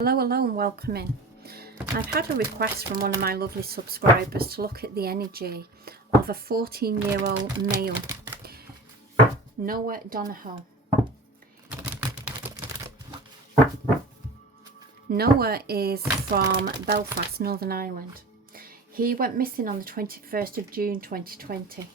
Hello and welcome in. I've had a request from one of my lovely subscribers to look at the energy of a 14-year-old male, Donohoe. Noah is from Belfast, Northern Ireland. He went missing on the 21st of June 2020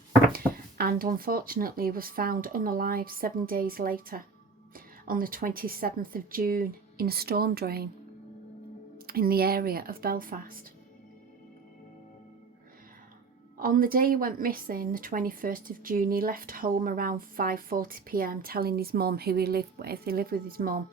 and unfortunately was found unalive 7 days later on the 27th of June in a storm drain in the area of Belfast. On the day he went missing, the 21st of June, he left home around 5:40 p.m. telling his mum, who he lived with his mum,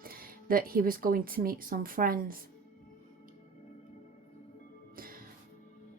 that he was going to meet some friends.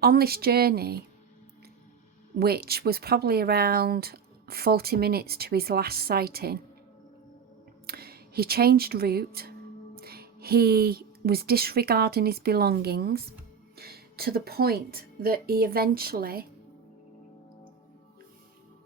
On this journey, which was probably around 40 minutes to his last sighting, he changed route. He was disregarding his belongings to the point that he eventually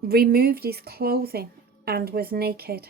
removed his clothing and was naked,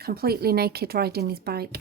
completely naked, riding his bike.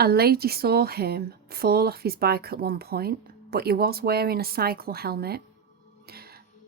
A lady saw him fall off his bike at one point, but he was wearing a cycle helmet,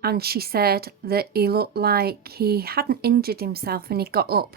and she said that he looked like he hadn't injured himself, and he got up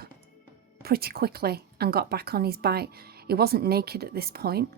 pretty quickly and got back on his bike. He wasn't naked at this point.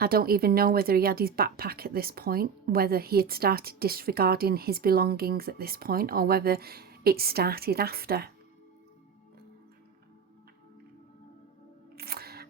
I don't even know whether he had his backpack at this point, whether he had started disregarding his belongings at this point, or whether it started after.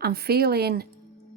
I'm feeling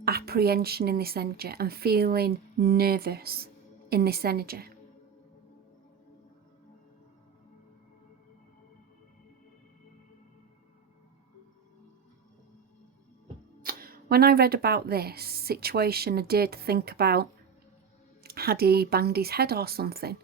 apprehension in this energy. I'm feeling nervous in this energy. When I read about this situation, I did think about, had he banged his head or something?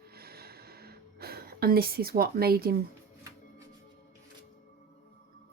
And this is what made him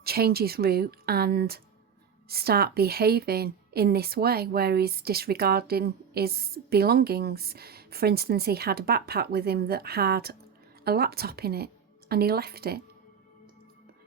change his route and start behaving in this way, where he's disregarding his belongings. For instance, he had a backpack with him that had a laptop in it, and he left it.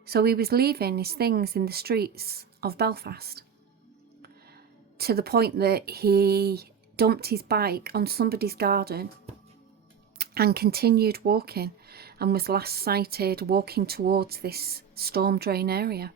So he was leaving his things in the streets of Belfast, to the point that he dumped his bike on somebody's garden and continued walking, and was last sighted walking towards this storm drain area.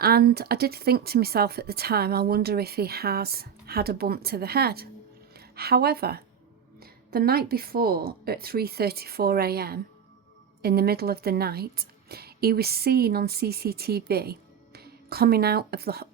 And I did think to myself at the time, I wonder if he has had a bump to the head. However, the night before at 3:34 a.m, in the middle of the night, he was seen on CCTV coming out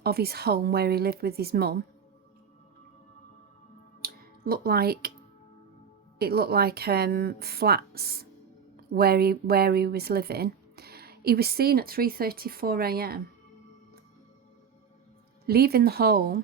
of his home where he lived with his mum. It looked like flats where he was living. He was seen at 3:34 a.m. leaving the home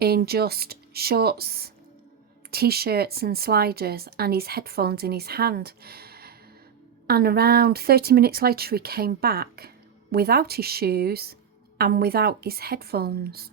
in just shorts, t-shirts and sliders, and his headphones in his hand. And around 30 minutes later he came back without his shoes and without his headphones.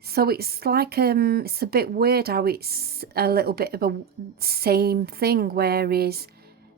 So it's like it's a bit weird how it's a little bit of a same thing where he's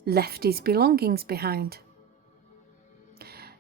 left his belongings behind.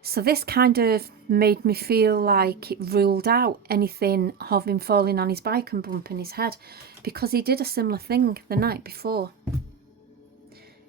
So this kind of made me feel like it ruled out anything of him falling on his bike and bumping his head, because he did a similar thing the night before.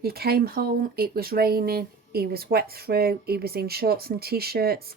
He came home, it was raining, he was wet through, he was in shorts and t-shirts,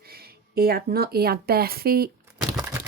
he had bare feet,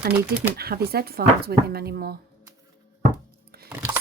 and he didn't have his headphones with him anymore.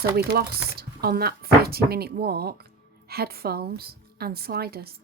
So we'd lost, on that 30-minute walk, headphones and sliders.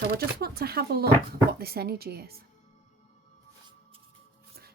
So I just want to have a look what this energy is.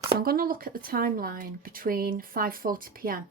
So I'm going to look at the timeline between 5:40 p.m.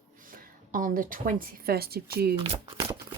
on the 21st of June.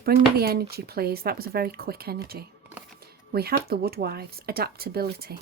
Bring me the energy, please. That was a very quick energy. We have the Woodwives, adaptability.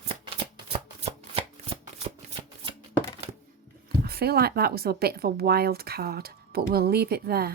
I feel like that was a bit of a wild card, but we'll leave it there.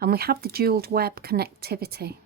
And we have the jeweled web, connectivity.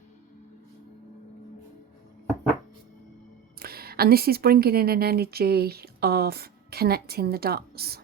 And this is bringing in an energy of connecting the dots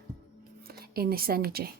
in this energy.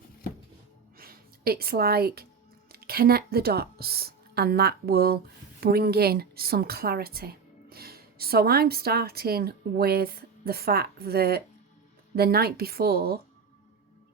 It's like connect the dots and that will bring in some clarity. So I'm starting with the fact that the night before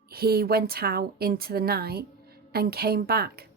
he went out into the night and came back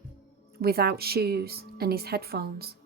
without shoes and his headphones.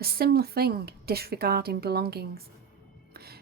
A similar thing, disregarding belongings.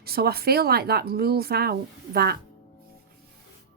So I feel like that rules out that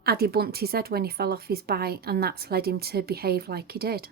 Addy bumped his head when he fell off his bike, and that's led him to behave like he did.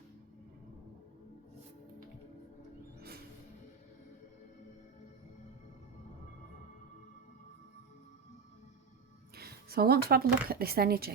So I want to have a look at this energy.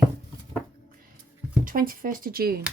21st of June,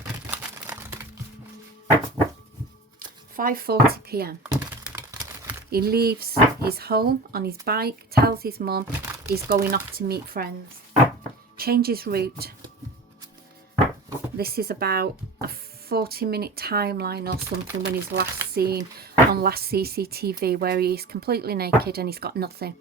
5:40 p.m. He leaves his home on his bike, tells his mum he's going off to meet friends. Changes route. This is about a 40-minute timeline or something when he's last seen on last CCTV, where he's completely naked and he's got nothing.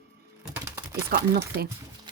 He's got nothing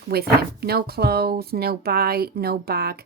with him. No clothes, no bike, no bag,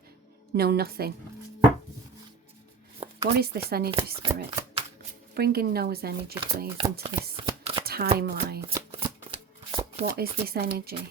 no nothing. What is this energy, Spirit? Bring in Noah's energy, please, into this timeline. What is this energy?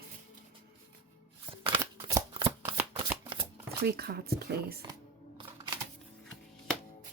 3 cards, please.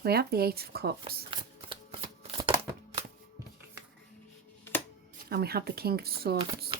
We have the 8 of Cups. And we have the King of Swords.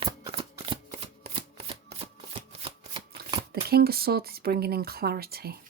The King of Swords is bringing in clarity.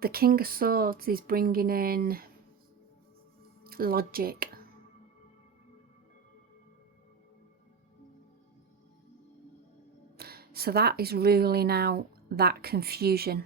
The King of Swords is bringing in logic. So that is ruling out that confusion.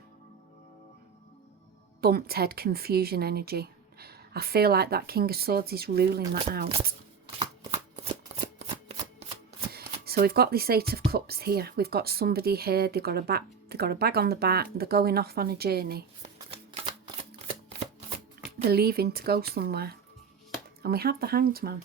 Bumped head confusion energy. I feel like that King of Swords is ruling that out. So we've got this 8 of Cups here. We've got somebody here. They've got a bag on the back. They're going off on a journey. They're leaving to go somewhere. And we have the Hanged Man.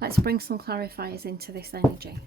Let's bring some clarifiers into this energy.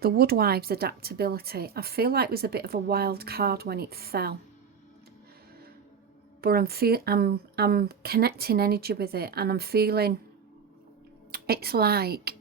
The Woodwives adaptability. I feel like it was a bit of a wild card when it fell. But I'm connecting energy with it, and I'm feeling it's like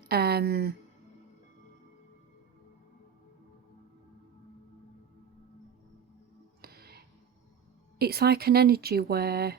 it's like an energy where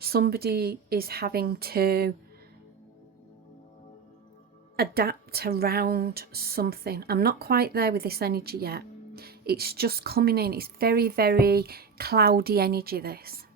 somebody is having to adapt around something. I'm not quite there with this energy yet. It's just coming in. It's very, very cloudy energy, this.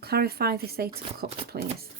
Clarify this 8 of Cups, please.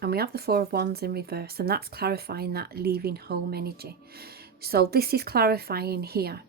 And we have the 4 of Wands in reverse, and that's clarifying that leaving home energy. So this is clarifying here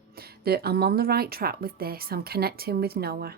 that I'm on the right track with this. I'm connecting with Noah.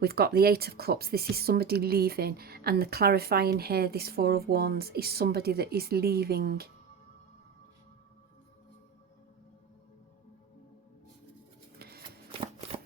We've got the 8 of Cups. This is somebody leaving. And the clarifying here, this 4 of Wands, is somebody that is leaving.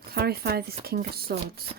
Clarify this King of Swords.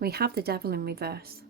We have the Devil in reverse.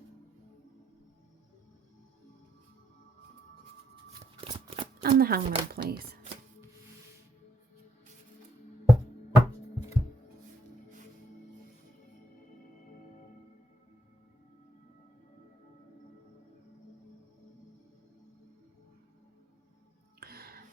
And the Hangman, please.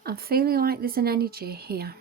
I'm feeling like there's an energy here.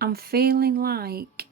I'm feeling like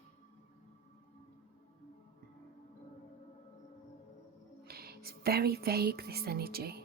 it's very vague, this energy.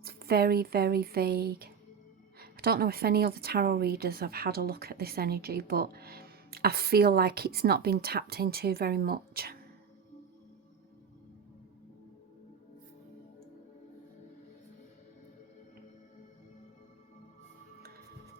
It's very, very vague. I don't know if any other tarot readers have had a look at this energy, but I feel like it's not been tapped into very much.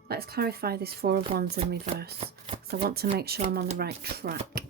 Let's clarify this Four of Wands in reverse. So I want to make sure I'm on the right track.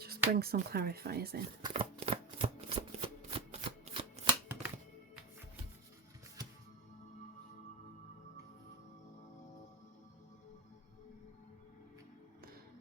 Just bring some clarifiers in.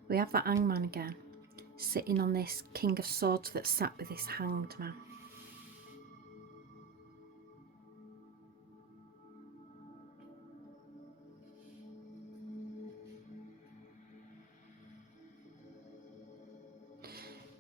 We have that Hangman again, sitting on this King of Swords that's sat with this Hanged Man.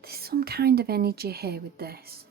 There's some kind of energy here with this.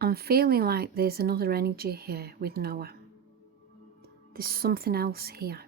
I'm feeling like there's another energy here with Noah. There's something else here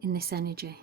in this energy.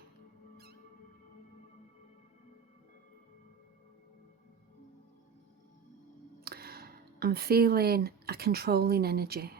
I'm feeling a controlling energy.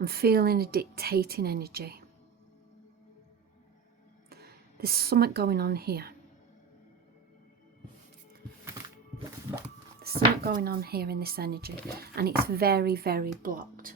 I'm feeling a dictating energy. There's something going on here. There's something going on here in this energy, and it's very, very blocked.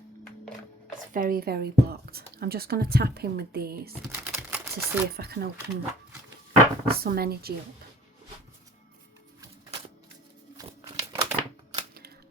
It's very, very blocked. I'm just going to tap in with these to see if I can open some energy up.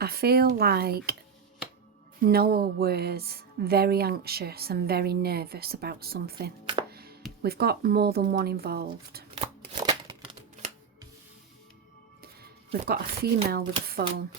I feel like Noah was very anxious and very nervous about something. We've got more than one involved. We've got a female with a phone.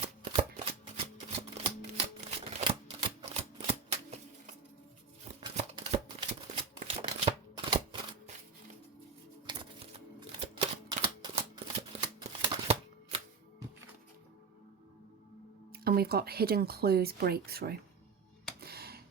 And we've got hidden clues breakthrough.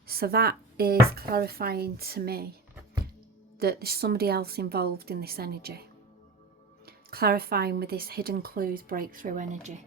So that is clarifying to me that there's somebody else involved in this energy. Clarifying with this hidden clues breakthrough energy.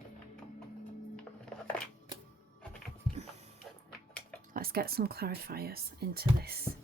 Let's get some clarifiers into this.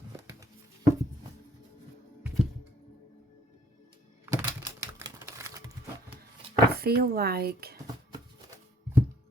I feel like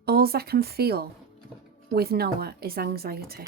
all I can feel with Noah is anxiety.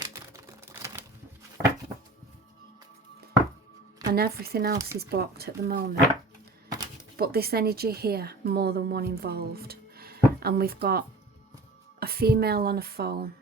And everything else is blocked at the moment. But this energy here, more than one involved. And we've got a female on a phone.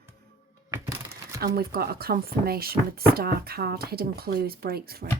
And we've got a confirmation with the star card, hidden clues breakthrough.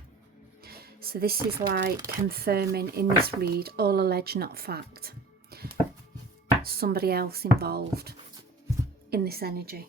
So this is like confirming in this read, all alleged not fact. Somebody else involved in this energy.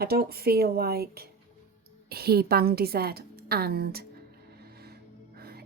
I don't feel like he banged his head and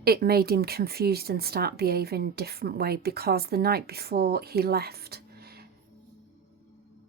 it made him confused and start behaving a different way, because the night before he left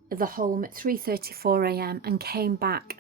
the home at 3:34 a.m. and came back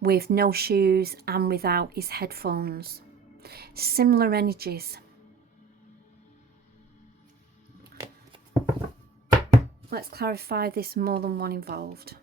with no shoes and without his headphones. Similar energies. Let's clarify this more than one involved.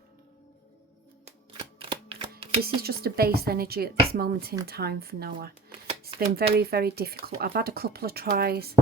This is just a base energy at this moment in time for Noah. It's been very, very difficult. I've had a couple of tries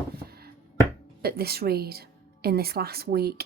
at this read in this last week,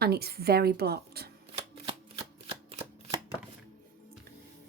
and it's very blocked.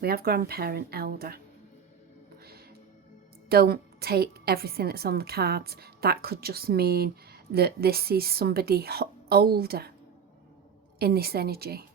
We have grandparent, elder. Don't take everything that's on the cards. That could just mean that this is somebody older in this energy.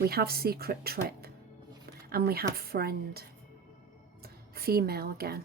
We have secret trip, and we have friend, female again.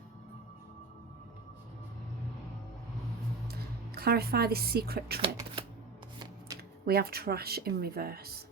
Clarify this secret trip. We have trash in reverse.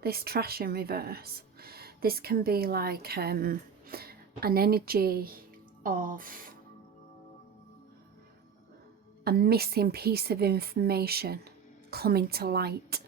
This trash in reverse, this can be like an energy of a missing piece of information coming to light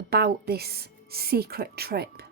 about this secret trip,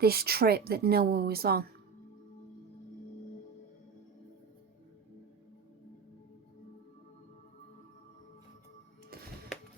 this trip that Noah was on.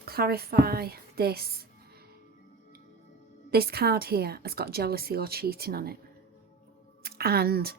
Clarify this. This card here has got jealousy or cheating on it. And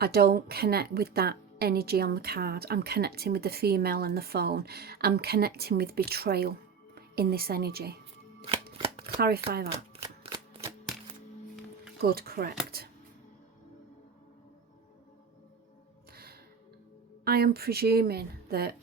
I don't connect with that energy on the card. I'm connecting with the female and the phone. I'm connecting with betrayal in this energy. Clarify that. Good, correct. I am presuming that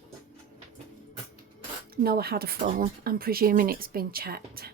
Noah had a phone. I'm presuming it's been checked.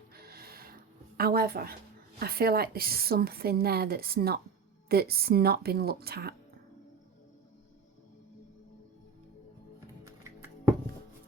However, I feel like there's something there that's not been looked at.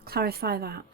Clarify that.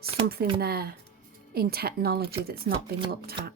Something there in technology that's not been looked at.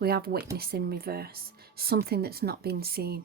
We have witness in reverse. Something that's not been seen.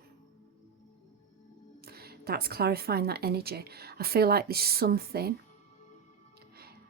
That's clarifying that energy. I feel like there's something,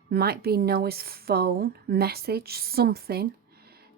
might be Noah's phone, message, something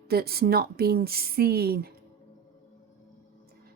that's not been seen.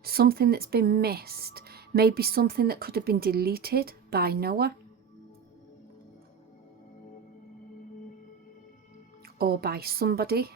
Something that's been missed. Maybe something that could have been deleted by Noah. Or by somebody.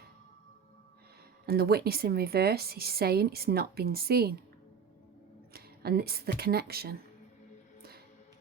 And the witness in reverse is saying it's not been seen. And it's the connection.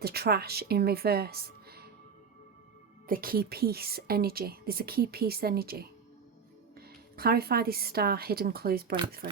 The trash in reverse. The key piece energy. There's a key piece energy. Clarify this star, hidden clues, breakthrough.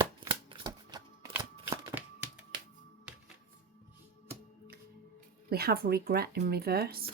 We have regret in reverse.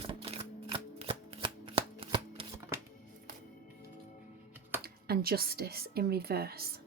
And justice in reverse.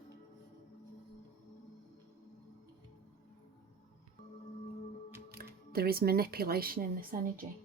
There is manipulation in this energy.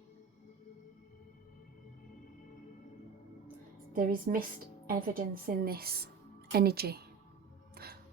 There is missed evidence in this energy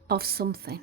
of something.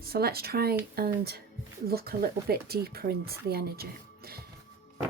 So let's try and look a little bit deeper into the energy.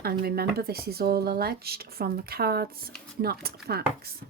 And remember, this is all alleged from the cards, not facts.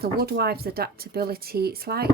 The Woodwife's adaptability, it's like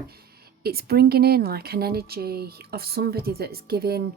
it's bringing in like an energy of somebody that's giving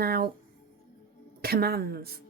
out commands.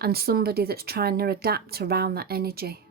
And somebody that's trying to adapt around that energy.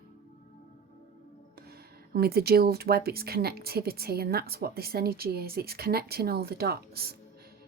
And with the jeweled web, it's connectivity, and that's what this energy is. It's connecting all the dots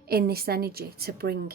in this energy to bring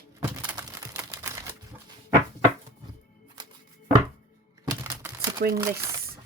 this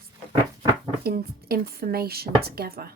information together.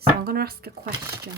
So I'm going to ask a question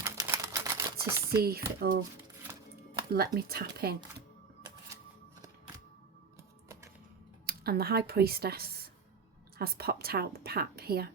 to see if it'll let me tap in. And the High Priestess has popped out the pap here.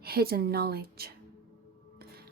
Hidden knowledge.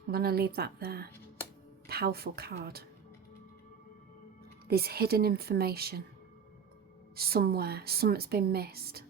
I'm going to leave that there. Powerful card. There's hidden information somewhere. Something's been missed.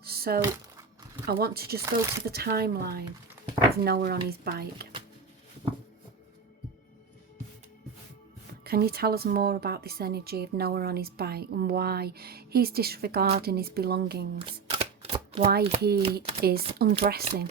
So I want to just go to the timeline of Noah on his bike. Can you tell us more about this energy of Noah on his bike and why he's disregarding his belongings? Why he is undressing?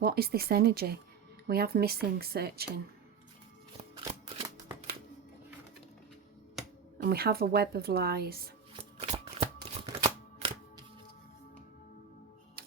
What is this energy? We have missing, searching. And we have a web of lies.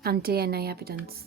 And DNA evidence.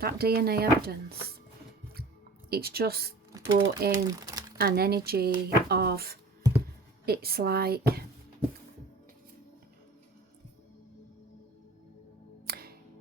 That DNA evidence, it's just brought in an energy of, it's like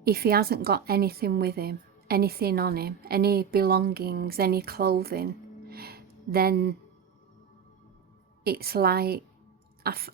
if he hasn't got anything with him, anything on him, any belongings, any clothing, then it's like,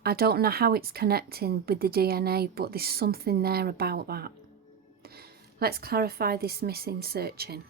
I don't know how it's connecting with the DNA, but there's something there about that. Let's clarify this missing searching.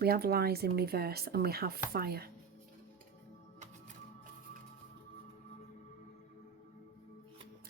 We have lies in reverse and we have fire.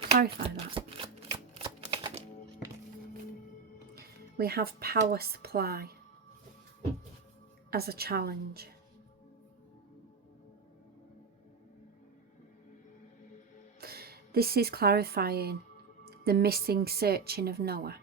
Clarify that. We have power supply as a challenge. This is clarifying the missing searching of Noah.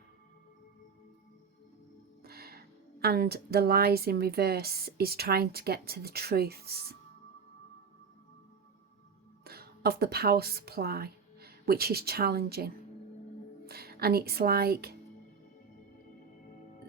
And the lies in reverse is trying to get to the truths of the power supply, which is challenging. And it's like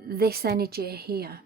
this energy here,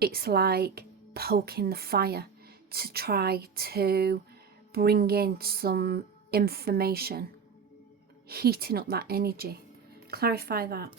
it's like poking the fire to try to bring in some information, heating up that energy. Clarify that.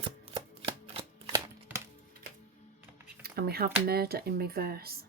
And we have murder in reverse.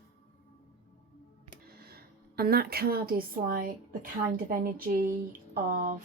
And that card is like the kind of energy of,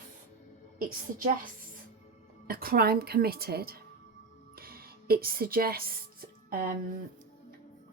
it suggests a crime committed. It suggests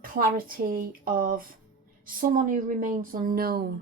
clarity of someone who remains unknown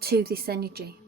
to this energy.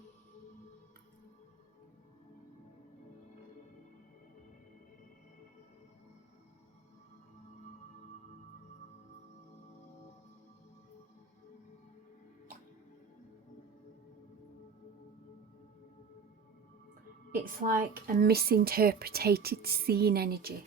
It's like a misinterpreted scene energy.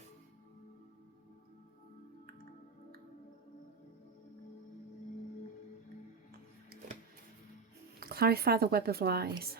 Clarify the web of lies.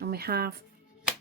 And we have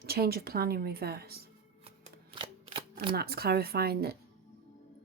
change of plan in reverse. And that's clarifying that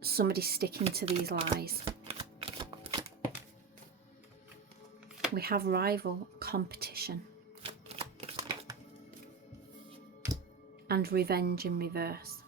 somebody's sticking to these lies. We have rival competition. And revenge in reverse.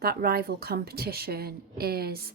That rival competition is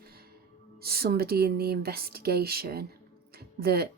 somebody in the investigation that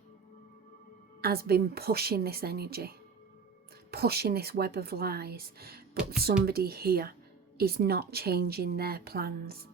has been pushing this energy, pushing this web of lies, but somebody here is not changing their plans.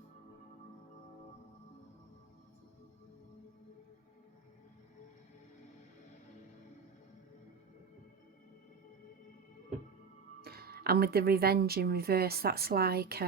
And with the revenge in reverse, that's like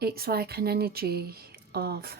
it's like an energy of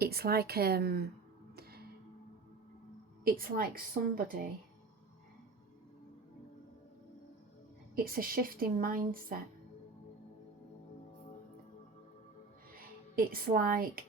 it's like somebody, it's a shift in mindset. It's like,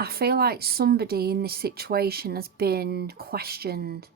I feel like somebody in this situation has been questioned,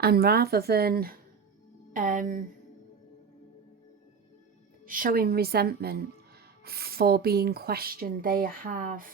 and rather than showing resentment for being questioned, they have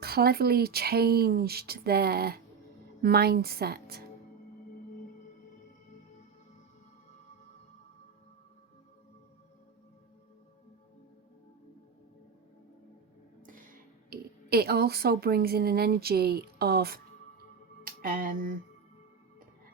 cleverly changed their mindset. It also brings in an energy of an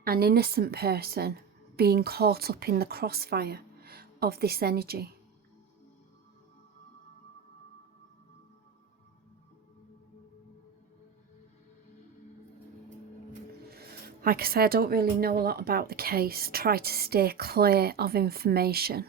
innocent person being caught up in the crossfire of this energy. Like I say, I don't really know a lot about the case. Try to stay clear of information.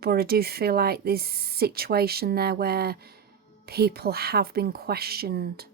But I do feel like there's a situation there where people have been questioned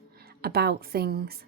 about things.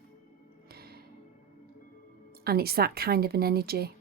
And it's that kind of an energy.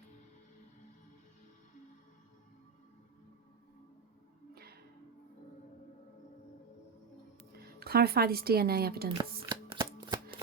Clarify this DNA evidence.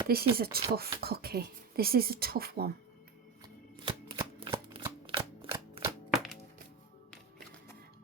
This is a tough cookie. This is a tough one.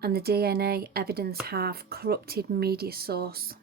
And the DNA evidence have corrupted media source.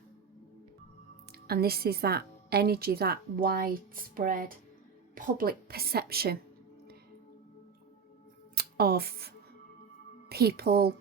And this is that energy, that widespread public perception of people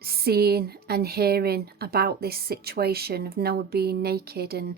seeing and hearing about this situation of Noah being naked and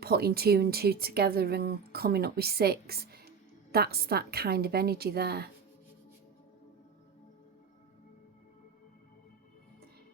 putting 2 and 2 together and coming up with 6. That's that kind of energy there.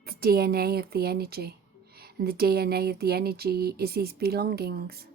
The DNA of the energy. And the DNA of the energy is his belongings.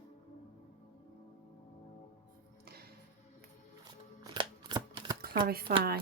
Clarify.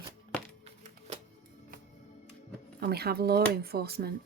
And we have law enforcement.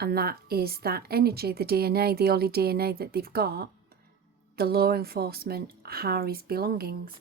And that is that energy, the DNA, the only DNA that they've got. The law enforcement are his belongings.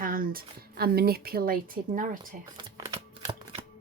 And a manipulated narrative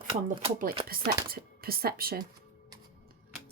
from the public perception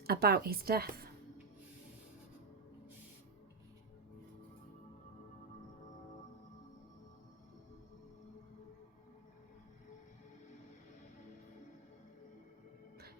about his death.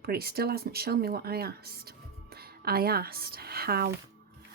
But it still hasn't shown me what I asked. I asked how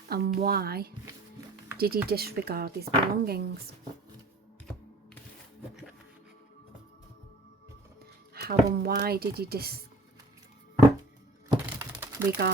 and why did he disregard his belongings? How and why did he disregard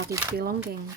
his belongings?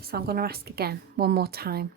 So I'm going to ask again, one more time.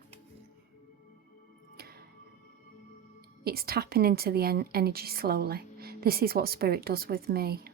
It's tapping into the energy slowly. This is what Spirit does with me.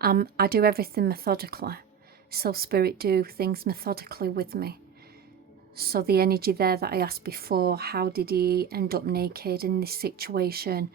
I do everything methodically. So Spirit do things methodically with me. So the energy there that I asked before, how did he end up naked in this situation?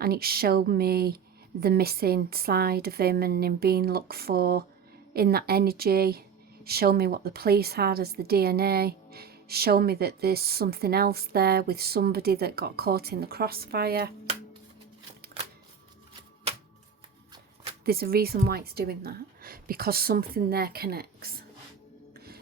And it showed me the missing side of him and him being looked for in that energy. Showed me what the police had as the DNA. Show me that there's something else there with somebody that got caught in the crossfire. There's a reason why it's doing that, because something there connects.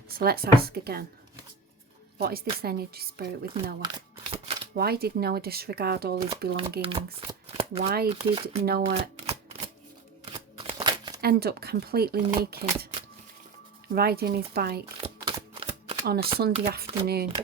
So let's ask again. What is this energy, Spirit, with Noah? Why did Noah disregard all his belongings? Why did Noah end up completely naked, riding his bike on a Sunday afternoon?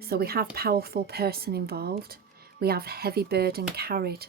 So we have powerful person involved. We have heavy burden carried.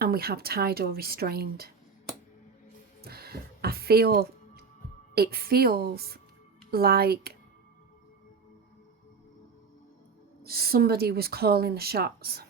And we have tied or restrained. It feels like somebody was calling the shots.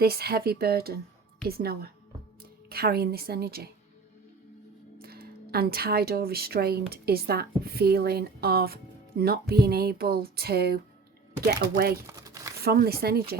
This heavy burden is Noah, carrying this energy. And tied or restrained is that feeling of not being able to get away from this energy.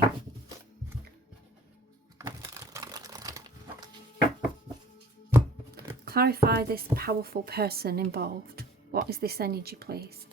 Clarify this powerful person involved. What is this energy, please?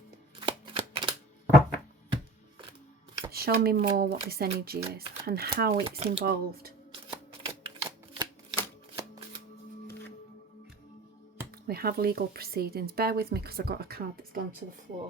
Show me more what this energy is and how it's involved. We have legal proceedings. Bear with me because I've got a card that's gone to the floor.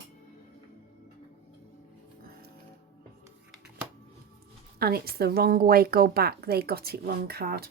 And it's the wrong way, go back, they got it wrong card.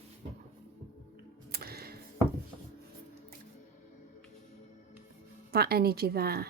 That energy there,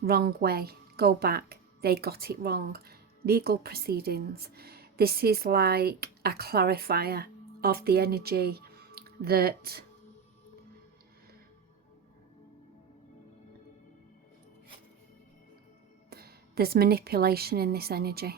wrong way, go back, they got it wrong. Legal proceedings. This is like a clarifier of the energy that there's manipulation in this energy.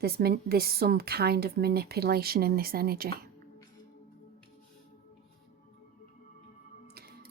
There's some kind of manipulation in this energy.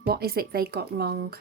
What is it they got wrong?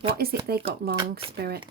What is it they got wrong, Spirit?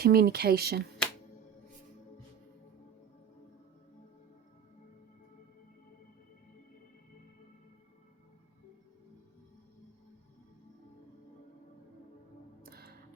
communication.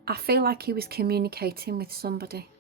I feel like he was communicating with somebody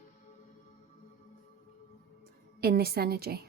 in this energy.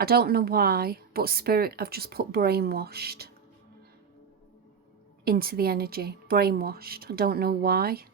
I don't know why, but Spirit, I've just put brainwashed into the energy. Brainwashed. I don't know why.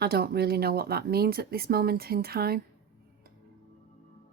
I don't really know what that means at this moment in time.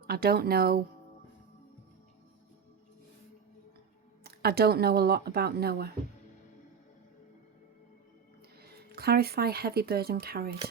I don't know. I don't know a lot about Noah. Clarify heavy burden carried.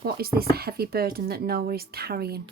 What is this heavy burden that Noah is carrying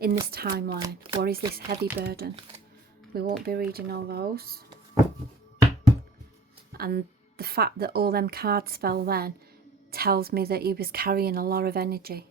in this timeline? What is this heavy burden? We won't be reading all those. And the fact that all them cards fell then tells me that he was carrying a lot of energy.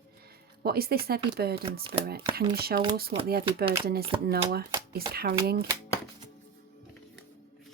What is this heavy burden, Spirit? Can you show us what the heavy burden is that Noah is carrying?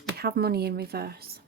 We have money in reverse.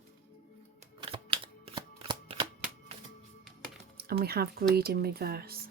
And we have greed in reverse.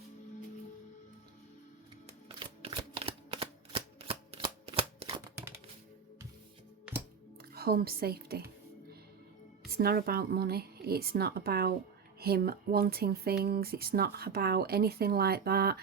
Home safety. It's not about money. It's not about him wanting things. It's not about anything like that.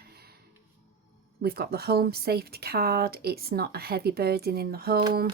We've got the home safety card. It's not a heavy burden in the home.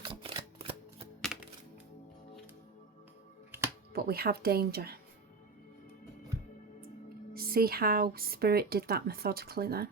But we have danger. See how Spirit did that methodically then?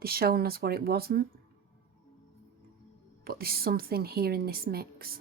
They're showing us what it wasn't. But there's something here in this mix.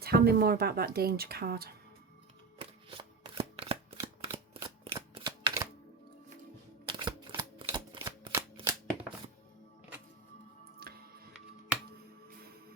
Tell me more about that danger card.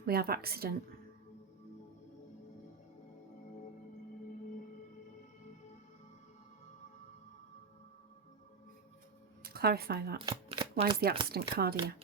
We have accident. Clarify that. Why is the accident card here?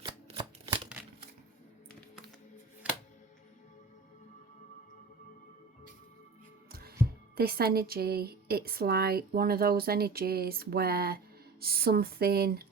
This energy, it's like one of those energies where something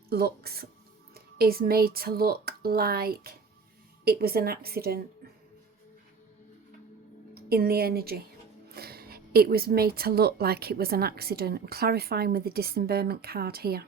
is made to look like it was an accident in the energy. It was made to look like it was an accident. I'm clarifying with the dismemberment card here.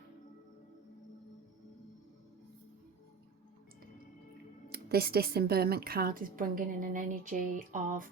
This dismemberment card is bringing in an energy of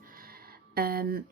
an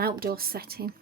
outdoor setting.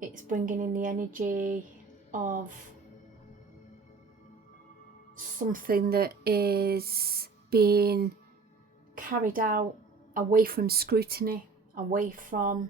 It's bringing in the energy of something that is being carried out away from scrutiny, away from...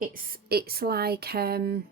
It's like a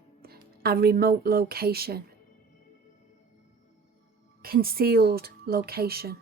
remote location. Concealed location.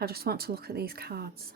I just want to look at these cards.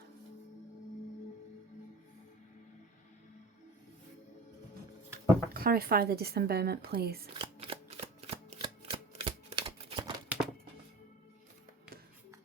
Clarify the dismemberment, please.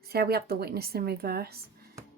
See how we have the witness in reverse?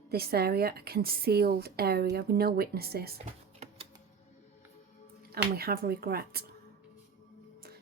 This area, a concealed area with no witnesses. And we have regret.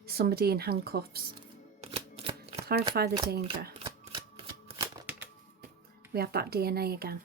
Somebody in handcuffs. Clarify the danger. We have that DNA again.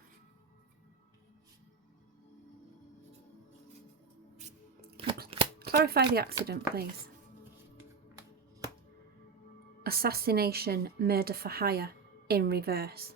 Clarify the accident, please. Assassination, murder for hire in reverse.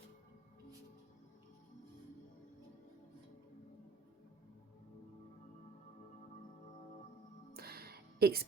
It's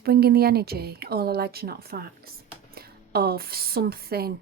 bringing the energy, all alleged not facts, of something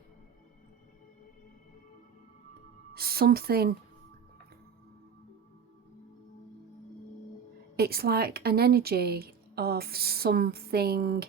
it's like an energy of something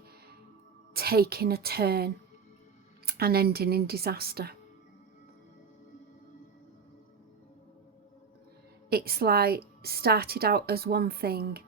taking a turn and ending in disaster. It's like started out as one thing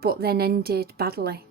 but then ended badly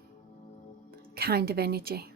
kind of energy.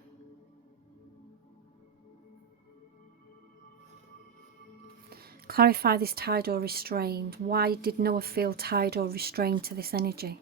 Clarify this tied or restrained. Why did Noah feel tied or restrained to this energy?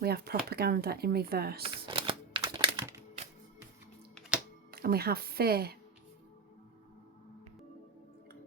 We have propaganda in reverse. And we have fear.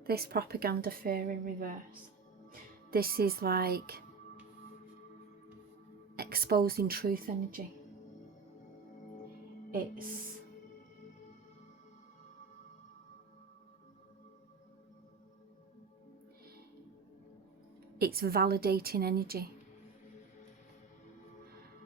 This propaganda, fear in reverse. This is like exposing truth energy. It's validating energy.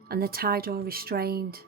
And the tied or restrained,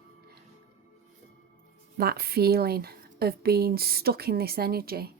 that feeling of being stuck in this energy.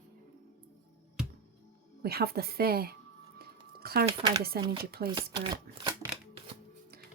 We have the fear. Clarify this energy, please, Spirit.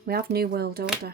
We have New World Order.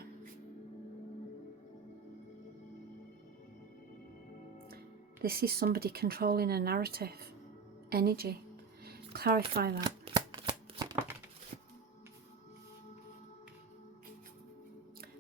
This is somebody controlling a narrative. Energy. Clarify that.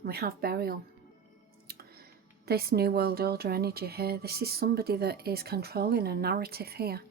We have burial. This New World Order energy here, this is somebody that is controlling a narrative here.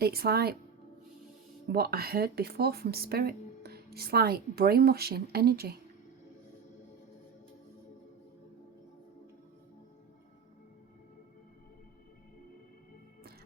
It's like what I heard before from Spirit. It's like brainwashing energy.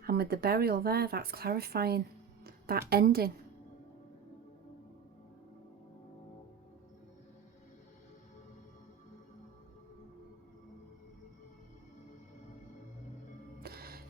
And with the burial there, that's clarifying that ending.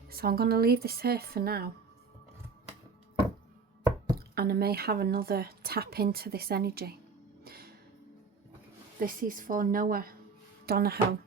So I'm going to leave this here for now. And I may have another tap into this energy. This is for Noah, Donohoe.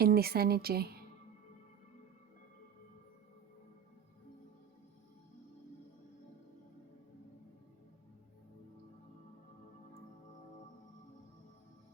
In this energy.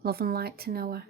Love and light to Noah.